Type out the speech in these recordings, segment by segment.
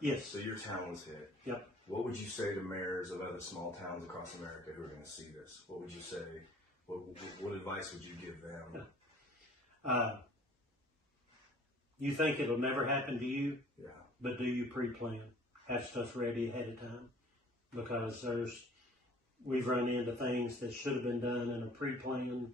Yes. So your town was hit. Yep. What would you say to mayors of other small towns across America who are going to see this? What would you say? What advice would you give them? You think it'll never happen to you? Yeah. But do you pre-plan? Have stuff ready ahead of time? Because we've run into things that should have been done in a pre-plan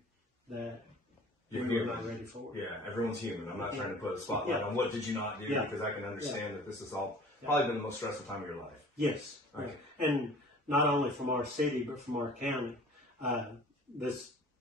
that we were not ready for. Yeah, everyone's human. I'm not trying to put a spotlight on what did you not do, because I can understand that this is all probably been the most stressful time of your life. Yes. Okay. And not only from our city, but from our county.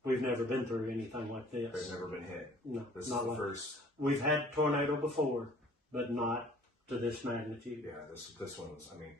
We've never been through anything like this. They've never been hit. No, this is the first. We've had tornado before, but not to this magnitude. Yeah, this one was. I mean,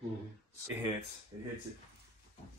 it hits at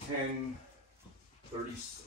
10:30.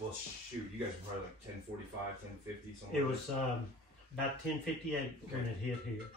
Well, shoot, you guys were probably like 10:45, 10:50, something. It was about 10:58 when it hit here.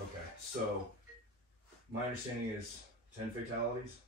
Okay, so my understanding is 10 fatalities.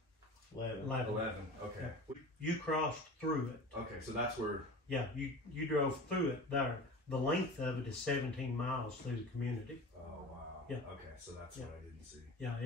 11. Okay. Yeah. You crossed through it. Okay, so that's where. Yeah, you drove through it there. The length of it is 17 miles through the community. Oh wow. Yeah. Okay, so that's what I didn't see. Yeah,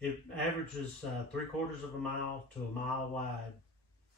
it averages 3/4 of a mile to a mile wide,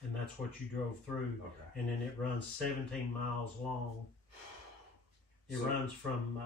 and that's what you drove through. Okay. And then it runs 17 miles long. It runs from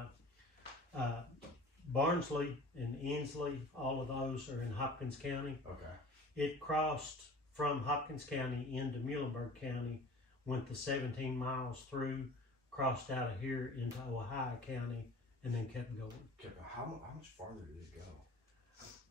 Barnsley and Inslee. All of those are in Hopkins County. Okay. It crossed from Hopkins County into Muhlenberg County, went the 17 miles through, crossed out of here into Ohio County, and then kept going. How much farther did it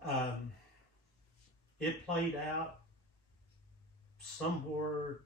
go? It played out somewhere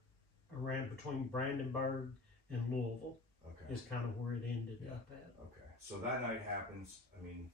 around between Brandenburg and Louisville. Okay. Is kind of where it ended up at. Okay. So that night happens. I mean,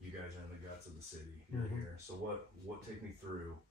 you guys are in the guts of the city. You're here. So what take me through?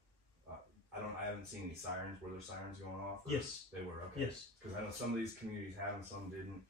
I haven't seen any sirens. Were there sirens going off? Yes. They were, okay. Yes. Because I know some of these communities have them, some didn't.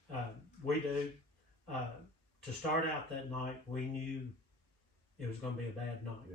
We do. To start out that night, we knew it was going to be a bad night.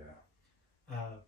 Yeah.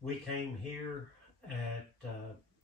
We came here at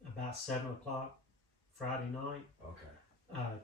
about 7 o'clock Friday night. Okay.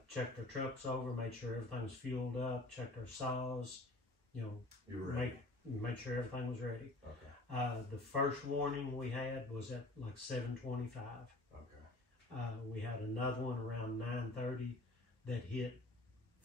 Checked our trucks over, made sure everything was fueled up, checked our saws, you were ready. Made sure everything was ready. Okay. The first warning we had was at like 7:25. Okay. We had another one around 9:30 that hit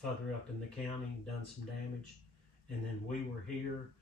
further up in the county, done some damage, and then we were here.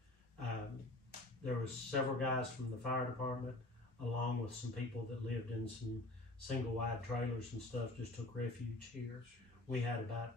There was several guys from the fire department, along with some people that lived in some single wide trailers and stuff, just took refuge here. We had I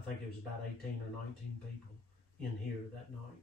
think it was about 18 or 19 people in here that night.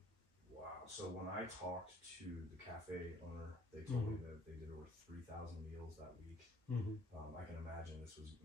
Wow. So when I talked to the cafe owner, they told me that they did over 3,000 meals that week. I can imagine this was,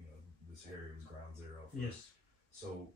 this area was ground zero. Yes. So,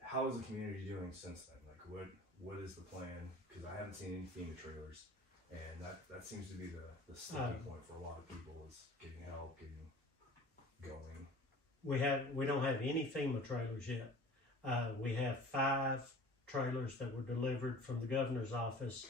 how is the community doing since then? Like, what is the plan? Because I haven't seen any FEMA trailers, and that seems to be the sticking point for a lot of people, is getting help, getting going. We don't have any FEMA trailers yet. We have 5 trailers that were delivered from the governor's office.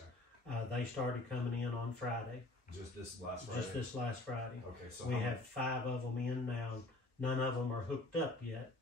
Okay. They started coming in on Friday. Just this last Friday? Just this last Friday. Okay, so we have 5 of them in now. None of them are hooked up yet,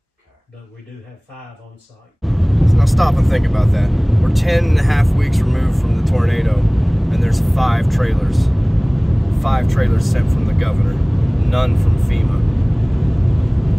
but we do have 5 on site. So now stop and think about that. We're 10.5 weeks removed from the tornado, and there's 5 trailers. 5 trailers sent from the governor, none from FEMA.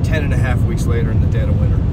10.5 weeks later in the dead of winter.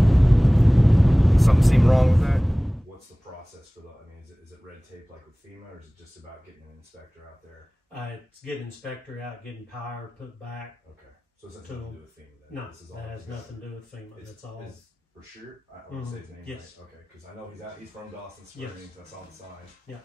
Something seem wrong with that? What's the process for that? I mean, is it red tape like with FEMA, or is it just about getting an inspector out there? It's getting an inspector out, getting power put back. Okay. So it's nothing to do with FEMA then? No, that has nothing to do with FEMA. That's all. For sure? I want to say his name yes. Right. Okay, because I know he's from Dawson Springs. Yes. I saw the sign. Yeah.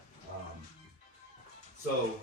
So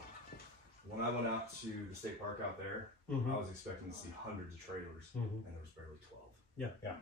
when I went out to the state park out there, I was expecting to see hundreds of trailers, and there was barely 12. Yeah. Yeah.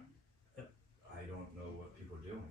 I don't know what people are doing.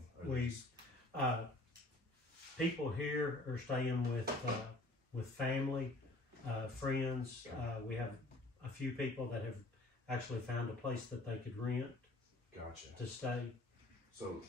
People here are staying with family, friends. We have a few people that have actually found a place that they could rent. Gotcha. To stay. So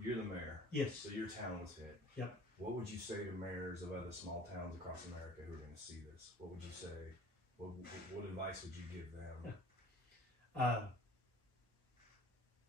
you're the mayor. Yes. So your town was hit. Yep. What would you say to mayors of other small towns across America who are going to see this? What would you say? What advice would you give them?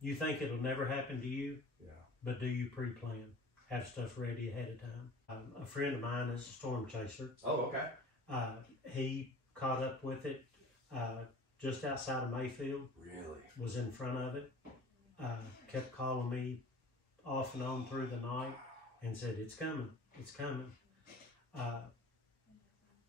You think it'll never happen to you? Yeah. But do you pre-plan? have stuff ready ahead of time. A friend of mine is a storm chaser. Oh, okay. He caught up with it just outside of Mayfield. Really? Was in front of it. Kept calling me off and on through the night and said, it's coming, it's coming.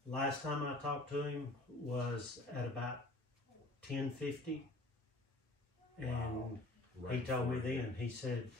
Last time I talked to him was at about 10:50, and he told me then, he said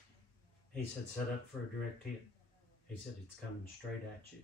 set up for a direct hit. He said it's coming straight at you.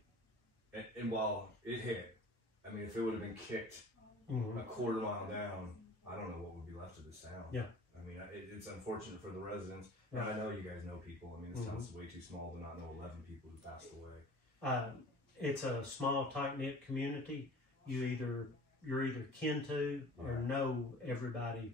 And while it hit, I mean, if it would have been kicked a quarter mile down, I don't know what would be left of this town. Yeah. I mean, it's unfortunate for the residents. And I know you guys know people. I mean, this town's way too small to not know 11 people who passed away. It's a small, tight-knit community. You're either kin to or know everybody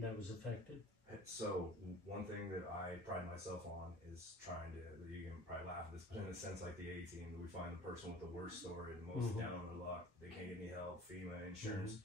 that was affected. So one thing that I pride myself on is trying to, you can probably laugh at this, but in a sense like the A-team, we find the person with the worst story and most down on their luck, they can't get any help, FEMA, insurance,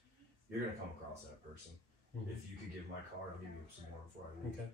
you're going to come across that person. If you could give my card, I'll give you some more before I leave. Okay.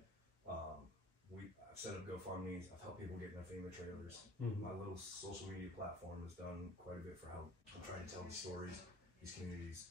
I've set up GoFundMe's, I've helped people get in their FEMA trailers. My little social media platform has done quite a bit for help. I'm trying to tell these stories, these communities.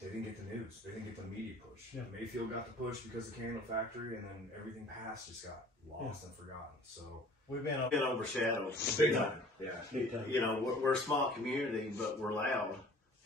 They didn't get the news. They didn't get the media push. Yeah. Mayfield got the push because of the Cannon Factory, and then everything past just got lost and forgotten. So we've been overshadowed. Big time. Yeah. Big time. You know, we're a small community, but we're loud.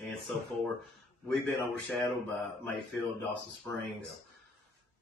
And so we've been overshadowed by Mayfield, Dawson Springs. Yeah.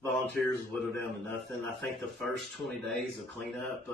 Volunteers whittled down to nothing. I think the first 20 days of cleanup,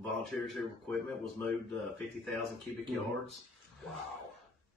volunteers here with equipment was moved 50,000 cubic yards. Wow.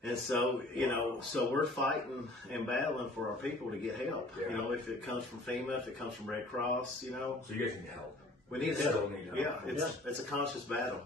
And so, you know, we're fighting and battling for our people to get help. Yeah. You know, if it comes from FEMA, if it comes from Red Cross, you know. So you guys need help. We need help. Yeah, it's a conscious battle.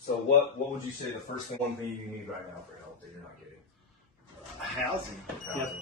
So what would you say the one thing you need right now for help that you're not getting? Housing.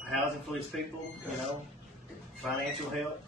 Housing for these people, you know. Financial help.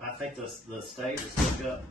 I think the state has took up,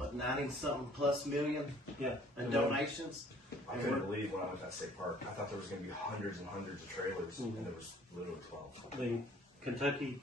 90-something plus million in donations. I couldn't believe when I went to that state park. I thought there was going to be hundreds and hundreds of trailers, and there was literally 12. The Kentucky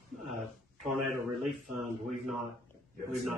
Tornado Relief Fund, we've not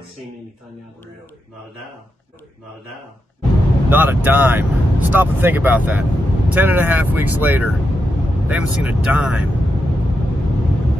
seen anything out of it. Really? Not a dime. Really? Not a dime. Not a dime. Stop and think about that. 10.5 weeks later, they haven't seen a dime.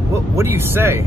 What do you say?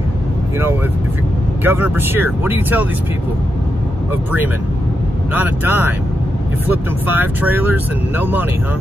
You know, if you're Governor Beshear, what do you tell these people of Bremen? Not a dime. You flipped them 5 trailers and no money, huh?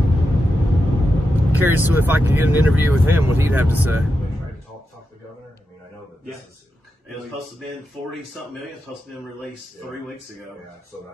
Curious if I could get an interview with him, what he'd have to say. They tried to talk to the governor. I mean, I know that this is. It was supposed to have been 40-something million. Supposed to have been released 3 weeks ago. Yeah. So the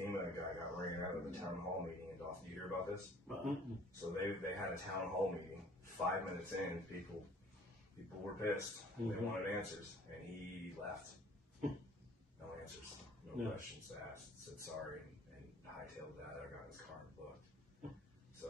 FEMA guy got ran out of the town hall meeting in Dawson. Do you hear about this? So they had a town hall meeting. 5 minutes in, people were pissed. They wanted answers, and he left. No answers, no questions asked. Said sorry and hightailed that. I got in his car and booked. So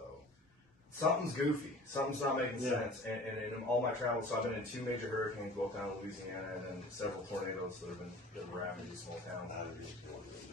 something's goofy. Something's not making sense. And in all my travels, so I've been in 2 major hurricanes, both down in Louisiana, and then several tornadoes that have been ravaging these small towns.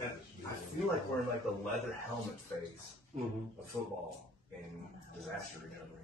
And I feel like we're in like the leather helmet phase of football in disaster recovery.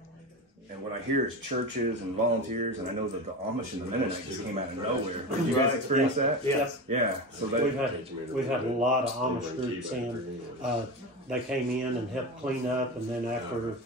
And what I hear is churches and volunteers, and I know that the Amish and the Mennonites just came out of nowhere. Did you guys experience that? Yes. Yeah. So we've had a lot of Amish groups in. They came in and helped clean up, and then after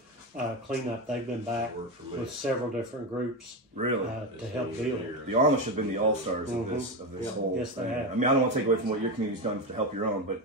cleanup, they've been back with several different groups to help build. The Amish have been the all-stars of this whole thing. I mean, I don't want to take away from what your community's done to help your own, but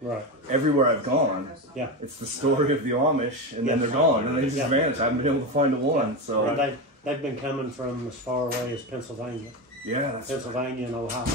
everywhere I've gone, it's the story of the Amish, and then they're gone, and they just vanish. I haven't been able to find one. So they've been coming from as far away as Pennsylvania. Yeah, Pennsylvania and Ohio.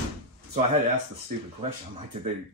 So I had to ask the stupid question. I'm like, did they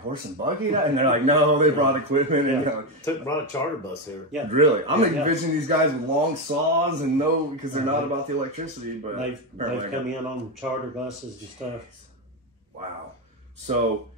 horse and buggy that? And they're like, no, they brought equipment. And, brought a charter bus here. Yeah, really. I'm envisioning these guys with long saws and because they're not about the electricity, but they've come in on charter buses and stuff. Wow. So,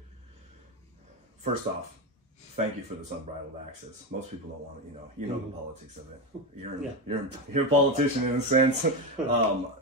first off, thank you for this unbridled access. Most people don't want it. You know the politics of it. You're a politician in a sense.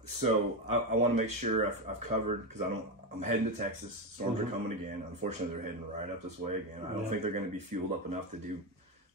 So I want to make sure I've covered, because I'm heading to Texas. Storms are coming again. Unfortunately, they're heading right up this way again. I don't think they're going to be fueled up enough to do,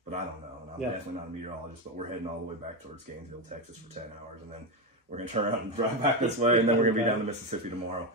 but I don't know. And I'm definitely not a meteorologist, but we're heading all the way back towards Gainesville, Texas for 10 hours. And then we're going to turn around and drive back this way. And then we're going to be down to Mississippi tomorrow.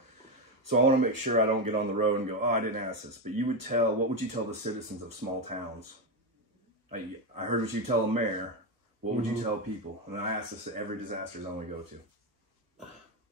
So I want to make sure I don't get on the road and go, oh, I didn't ask this. But what would you tell the citizens of small towns? I heard what you tell a mayor. What would you tell people? And I ask this at every disaster zone we go to.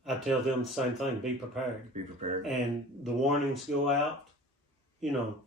I tell them the same thing, be prepared. Be prepared. And the warnings go out, you know,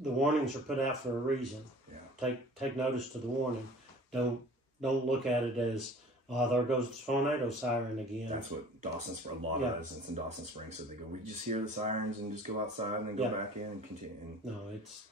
the warnings are put out for a reason. Yeah. Take notice to the warning. Don't look at it as, oh, there goes the tornado siren again. That's what a lot of residents in Dawson Springs said. They go, we just hear the sirens and just go outside and then go back in and continue. And no, it's...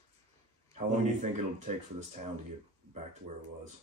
How long do you think it'll take for this town to get back to where it was?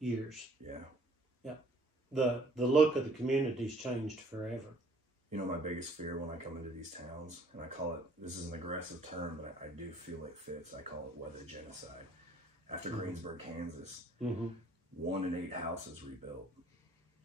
Years. Yeah. Yeah. The look of the community's changed forever. You know, my biggest fear when I come into these towns, and I call it, this is an aggressive term, but I do feel it fits. I call it weather genocide. After Greensburg, Kansas, 1 in 8 houses rebuilt.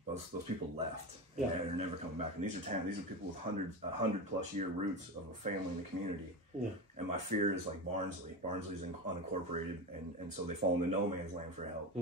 Those people left. Yeah. And they're never coming back. And these are people with 100+ year roots of a family in the community. Yeah. And my fear is like Barnsley. Barnsley's unincorporated, and so they fall into no man's land for help.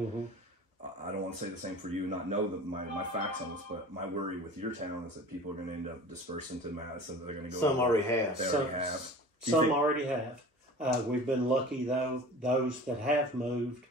I don't want to say the same for you, not know my facts on this, but my worry with your town is that people are going to end up dispersing to Madison. They're going to go. Some already have. They already have. Some already have. We've been lucky though. Those that have moved,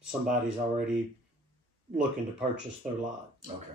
somebody's already looking to purchase their lot. Okay.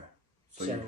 So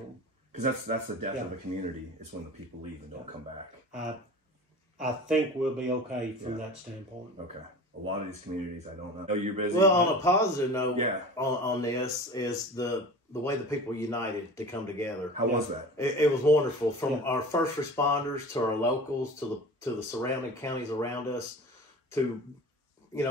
because that's the death of a community is when the people leave and don't come back. I think we'll be okay from that standpoint. Okay. A lot of these communities, I don't know. Oh, you're busy. Well, on a positive note, on this is the way the people united to come together. How was that? It was wonderful. From our first responders to our locals to the surrounding counties around us, to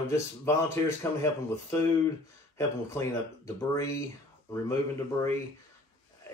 just volunteers coming helping with food, helping with cleaning up debris, removing debris.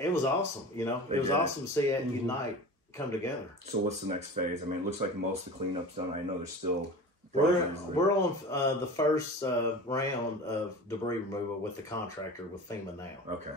It was awesome. It was awesome to see that unite, come together. So what's the next phase? I mean, it looks like most of the cleanup's done. I know there's still. We're on the first round of debris removal with the contractor with FEMA now. Okay.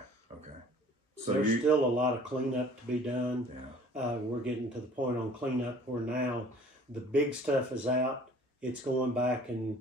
So there's still a lot of cleanup to be done. Yeah. We're getting to the point on cleanup where now the big stuff is out. It's going back and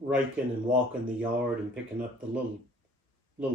raking and walking the yard and picking up the little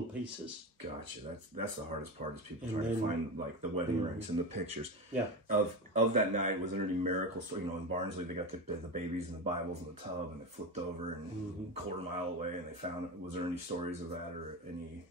pieces. Gotcha. That's the hardest part is people trying to find like the wedding rings and the pictures. Yeah. Of that night, was there any miracles? So, in Barnsley they got the babies and the Bibles in the tub and it flipped over and a quarter mile away and they found it. Was there any stories of that or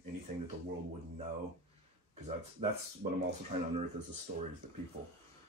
anything that the world wouldn't know? Because that's what I'm also trying to unearth is the stories that people.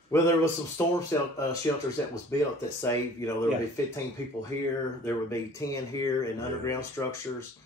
Well, there was some storm shelters that was built that saved. There would be 15 people here. There would be 10 here in underground structures.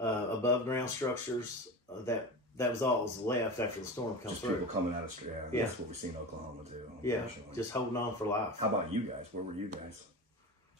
Above ground structures that was all that was left after the storm comes through. People coming out of street. Yeah, that's what we see in Oklahoma too. Yeah, just holding on for life. How about you guys? Where were you guys?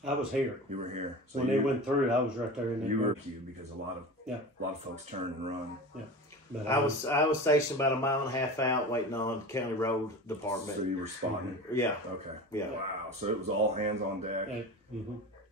I was here. You were here. So when they went through, I was right there in the. You were cute because a lot of folks turn and run. Yeah, but I was stationed about a mile and a half out, waiting on the county road department. So you were spotting. Yeah. Okay. Yeah. Wow. So it was all hands on deck.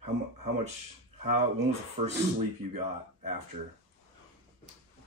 How much? When was the first sleep you got after?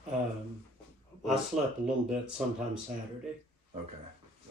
I slept a little bit sometime Saturday. Okay.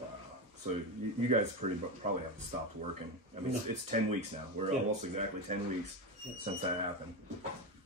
Wow. So you guys probably haven't stopped working. I mean, it's 10 weeks now. We're almost exactly 10 weeks since that happened.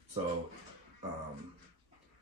So,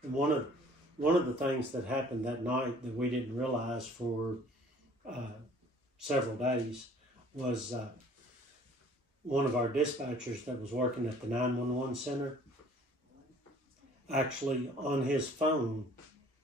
one of the things that happened that night that we didn't realize for several days was one of our dispatchers that was working at the 911 center, actually on his phone,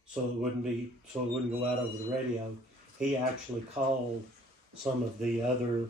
so it wouldn't go out over the radio, he actually called some of the other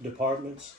departments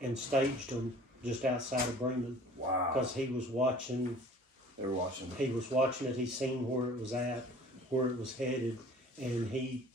and staged them just outside of Bremen. Wow. Because he was watching. They were watching. He was watching it. He seen where it was at, where it was headed, and he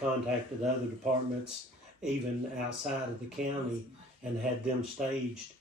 contacted other departments, even outside of the county, and had them staged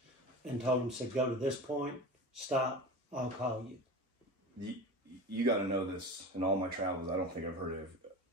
and told them, said, go to this point, stop, I'll call you. You got to know this. In all my travels, I don't think I've heard of,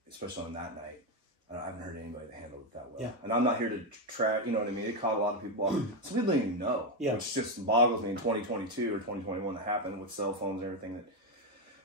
especially on that night, I haven't heard anybody that handled it that well. Yeah. And I'm not here to track, you know what I mean? It caught a lot of people off. Some people didn't even know, which just boggles me in 2022 or 2021 that happened with cell phones and everything.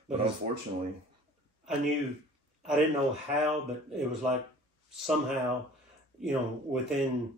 But unfortunately. I didn't know how, but it was like somehow, within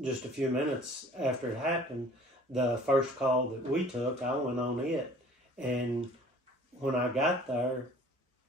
just a few minutes after it happened, the first call that we took, I went on it. And when I got there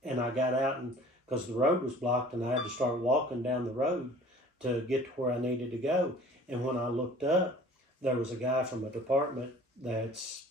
and I got out and because the road was blocked and I had to start walking down the road to get to where I needed to go. And when I looked up, there was a guy from a department that's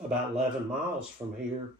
about 11 miles from here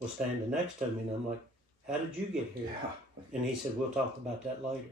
was standing next to me. And I'm like, how did you get here? Yeah. And he said, we'll talk about that later.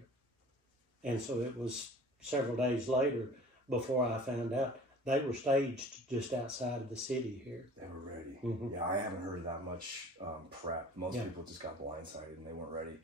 And so it was several days later before I found out they were staged just outside of the city here. They were ready. Mm-hmm. Yeah, I haven't heard that much prep. Most people just got blindsided and they weren't ready.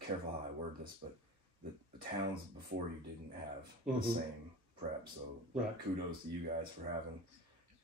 Careful how I word this, but the towns before you didn't have the same prep. So kudos to you guys for having.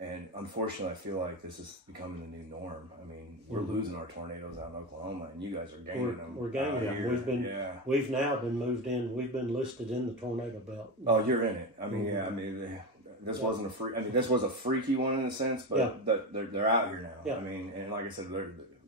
And unfortunately, I feel like this is becoming the new norm. I mean, we're losing our tornadoes out in Oklahoma, and you guys are gaining them. We're gaining them. We've now been moved in. We've been listed in the tornado belt. Oh, you're in it. I mean, I mean, this wasn't a free. I mean, this was a freaky one in a sense, but they're out here now. Yeah. I mean, and like I said,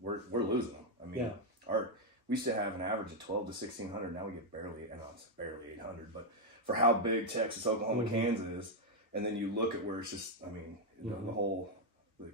we're losing them. I mean, we used to have an average of 12 to 1,600. Now we get barely 800. But for how big Texas, Oklahoma, Kansas is. And then you look at where it's just, I mean, the whole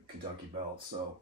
Kentucky belt. So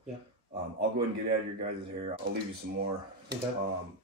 I'll go ahead and get out of your guys' hair. I'll leave you some more. Okay.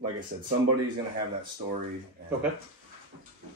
Like I said, somebody's going to have that story. And,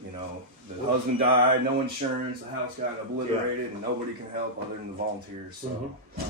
you know, the husband died, no insurance, the house got obliterated, and nobody can help other than the volunteers. So I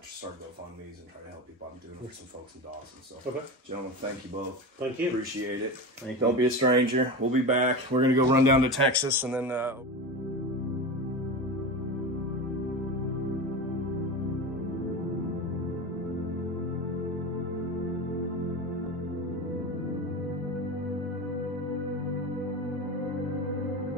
just started GoFundMe's and try to help people. I'm doing it for some folks in Dawson. So, gentlemen, thank you both. Thank you. Appreciate it. Thank you. Don't be a stranger. We'll be back. We're going to go run down to Texas and then...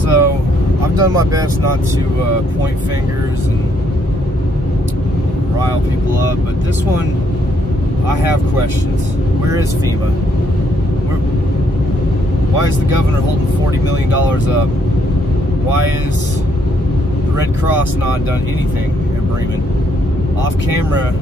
So I've done my best not to point fingers and rile people up, but this one, I have questions. Where is FEMA? Why is the governor holding $40 million up? Why is the Red Cross not done anything at Bremen? Off camera,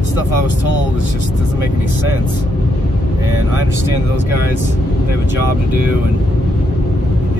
the stuff I was told just doesn't make any sense. And I understand that those guys, they have a job to do, and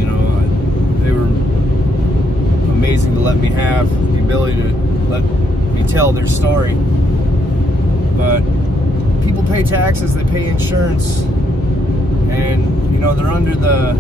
you know, they were amazing to let me have the ability to let me tell their story. But people pay taxes, they pay insurance, and you know, they're under the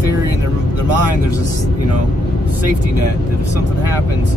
theory in their mind there's this, you know, safety net that if something happens,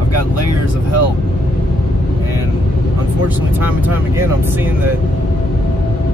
I've got layers of help. And unfortunately, time and time again, I'm seeing that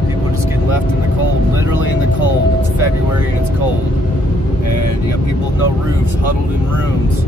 people are just getting left in the cold, literally in the cold. It's February and it's cold, and you got people with no roofs, huddled in rooms.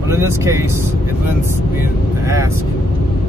But in this case, it lends me to ask,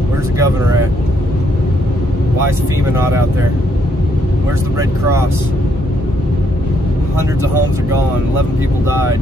where's the governor at? Why is FEMA not out there? Where's the Red Cross? Hundreds of homes are gone, 11 people died.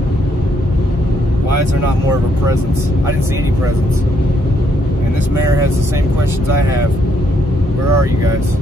Why is there not more of a presence? I didn't see any presence. And this mayor has the same questions I have. Where are you guys?